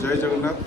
जय जगन्नाथ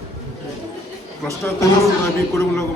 क्लस्टर तैयार भी कुछ लोग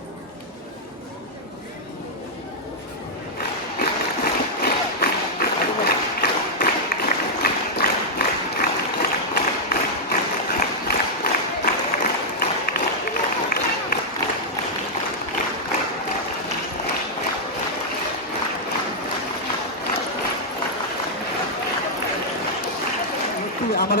आमर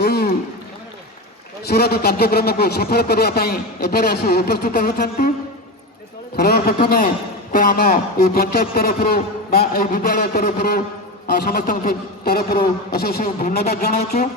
यही सुरत कार्यक्रम को सफल करने आसी उपस्थित होती सर्वप्रथम तो आम ये पंचायत तरफ विद्यालय तरफ समस्त तरफ अशेष धन्यवाद जनाऊँ।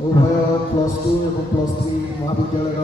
उभय +2 और +3 महाविद्यालय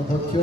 अध्यक्ष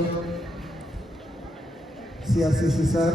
सीआरसीसी सर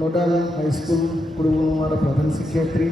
नोडाल हाईस्कूल कुड़ुमार प्रधान शिक्षयित्री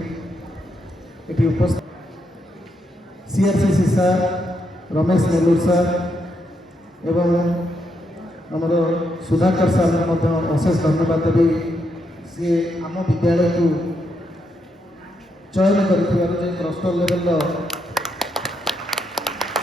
ये उपस्थित CRCC sir Ramesh Nellore sir एवं आमर सुधाकर सर अशेष धन्यवाद देवी सी आम विद्यालय को चयन कर क्लस्टर लेवल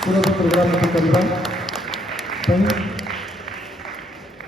सुरत प्रोग्राम करने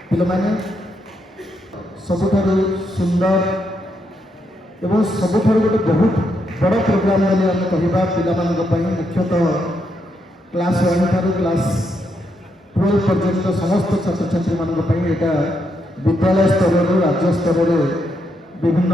पिलाने सबुठ सुंदर एवं सबुठ गोटे बहुत बड़ प्रोग्राम बोली आम कह मुख्यतः क्लास 1 ठारू क्लास 12 पर्यंत समस्त छात्र छात्री मानी विद्यालय स्तर राज्य स्तर विभिन्न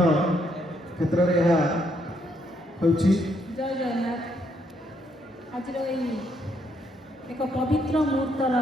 क्षेत्र में यह जय जगन्नाथ आज एक पवित्र मुहूर्तर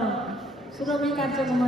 सुरभि कार्यक्रम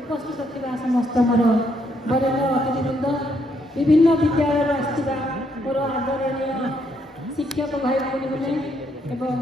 उपस्थित था समस्त मोर बरेण्य अतिथिवृंद विभिन्न विद्यालय आसवा मोर आदरणीय शिक्षक भाई भौणी मैंने एवं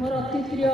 मोर अति प्रिय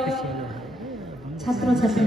छात्र छात्री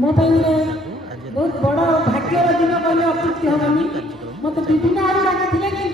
मो बहुत बड़ भाग्यर दिन कहले अतृप्ति हेनी मत विभिन्न आड़ डाकिले कि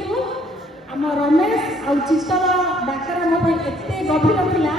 आम रमेश आ चित्तर डाकर मो एत गभीर था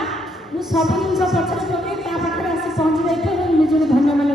मुझे सब जिन पचर पकई पाखे आसी पहुँची जाइए निजे धन्य मन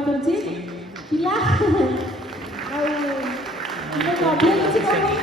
ଅଧିକ କିଛି କହୁନି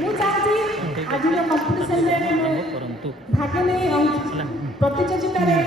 ମୁଁ ଚାହୁଁଛି ଆଜିର କମ୍ପିଟିସନରେ ମୁଁ ଭାଗ ନେଇ ପ୍ରତିଯୋଗିତାରେ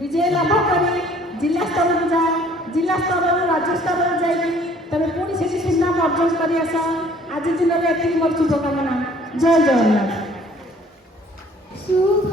ବିଜୟ ଲାଭ କରି ଜିଲ୍ଲା ସ୍ତରକୁ ଯାଏ ଜିଲ୍ଲା ସ୍ତରରୁ ରାଜ୍ୟ ସ୍ତରରୁ ଯାଇକି ତମେ ପୁଣି ସେଠି ସୁନାମ ଅର୍ଜନ କରି ଆସ ଆଜି ଦିନରେ ଏତିକି ମୋର ଶୁଭକାମନା ଜୟ ଜଗନ୍ନାଥ। शुभ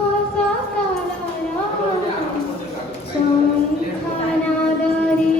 सकाळी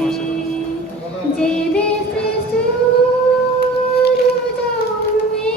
जे देशे सूरज उमे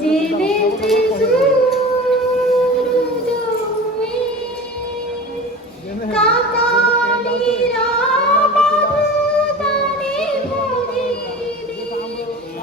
जे देशे सूरज उमे काकाली राम दूताने भोरे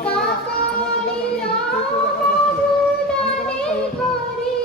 काकाली राम दूताने भोरे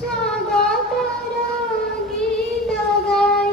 स्वागतर गीत गाई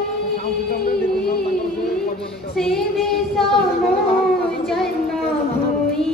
से देश मो जन्मभूमि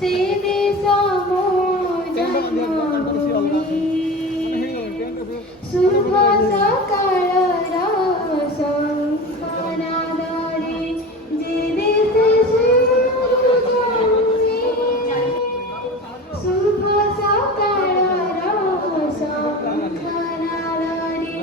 से देश मो जन्मभूमि शुभ सकाळर शंखनादरे जे देशे सूरज उमे शुभ सकाळर शंखनादरे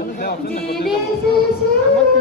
जे देशे सूरज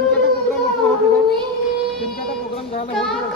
उमे काकाली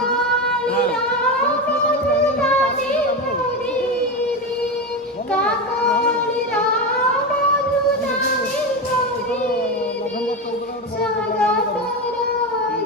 राम दूताने भोरे काकाली राम दूताने भोरे स्वागतर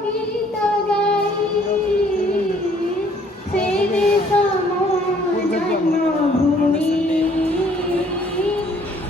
गीत गाई से देश मो जन्मभूमि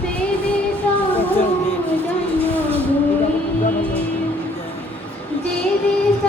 से देश मो जन्मभूमि जे देश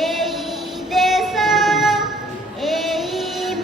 এই দেশ এই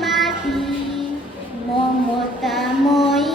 মাটি মমতাময়ী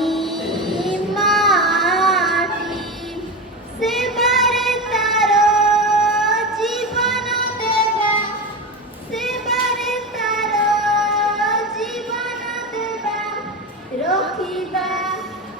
মাটি সেবারে তার জীবন দেবা সেবারে তার জীবন দেবা রখিবা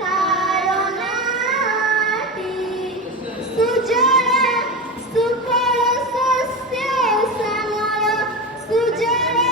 তার নাটি সুজলা সুফল শস্য শ্যামল সুজলা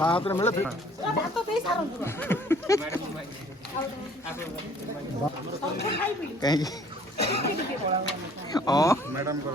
ହାତରେ ମିଳେ ଭାତ ଦେଇ ସାରନ୍ତୁ କାହିଁକି ହଁ ମ୍ୟାଡ଼ାମଙ୍କର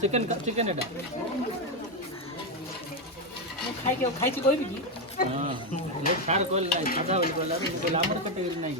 ଚିକେନ ଚିକେନ ଏଟା ମୁଁ ଖାଇଛି କହିବି କି ସାର୍ କହିଲେ ନାହିଁ ସାଧା ବୋଲି କହିଲା କହିଲେ ଆମର କେତେ ନାହିଁ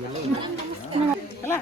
ହେଲା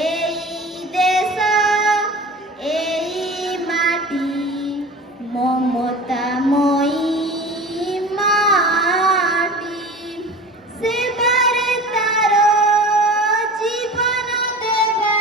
এই দেশ এই মাটি মমতাময়ী মাটি সেবারে তার জীবন দেবা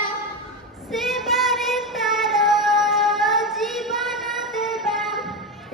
সেবারে তার জীবন দেবা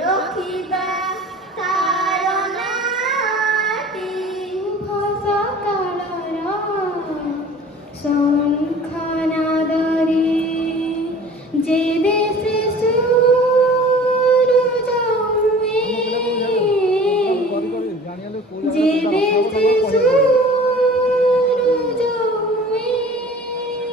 রখিবা তার নাটি সকালর শঙ্খনাদরে যে দেশে সূরজ উমে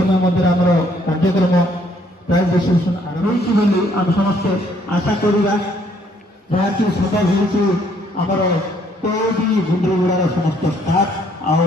समय मध्य आम कार्यक्रम प्राइज डिस्ट्रीब्यूशन आरंभ होती बोली आम समस्ते आशा करवा जहाँकि सदा होमर कोई झुंडुगुड़ार समस्त स्टाफ आम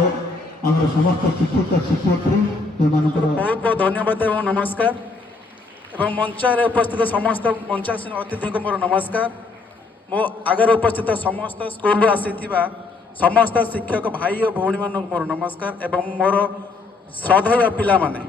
समस्त शिक्षक शिक्षयित्री बहुत बहुत धन्यवाद एवं नमस्कार एवं मंचारे उपस्थित समस्त मंचासीन अतिथि को मोर नमस्कार मो आगे उपस्थित समस्त स्कूल आसीथिबा समस्त शिक्षक भाई और भौणी मान मोर नमस्कार एवं मोर श्रद्धेय पिला माने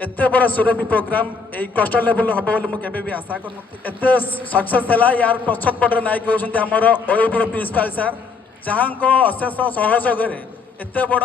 एत बड़ा सुरभि प्रोग्राम यही क्लस्टर लेवल हम बोली मुझे भी आशा कर एत सक्सेस है यार पछत पटे नायक होती आमर ओयूपी प्रिंसिपाल सार जहाँ अशेष सहयोग एत बड़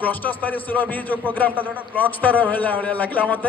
क्लस्टर स्तरीय सुरभि जो प्रोग्रामटा जो ब्लॉक स्तर भाया लगे मत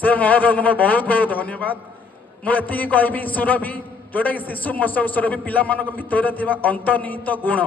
से महोदय को बहुत बहुत धन्यवाद मुझे कहबी सुरभि जोटा कि शिशु महोत्सव सुरभि पिला भितर अंतर्निहित गुण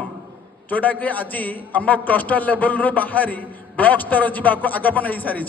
जोटा कि आज आम क्लस्टर लेवल रु बाहरी ब्लॉक स्तर जावाक आगमन हो सारी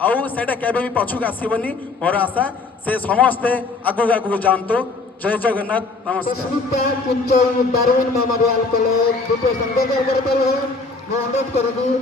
आउ सेटा केबे भी पछुक आसीबनी मोर आशा से समस्ते आगु आगु जानतु जय जगन्नाथ नमस्कार अनुरोध करूँ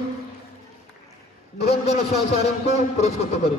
निरंजन सार को पुरस्कृत कर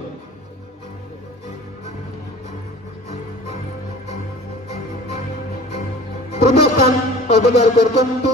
तृतीय स्थान अधिकार करते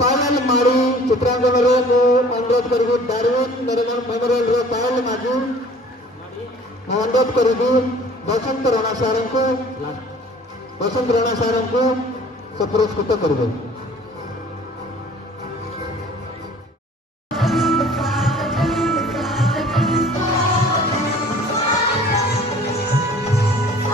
पायल माड़ी चित्रांकन अनुरोध कर डारविन मेमोरियल पायल मागू अनुरोध कर बसंत राणा सार को से पुरस्कृत करेंगे।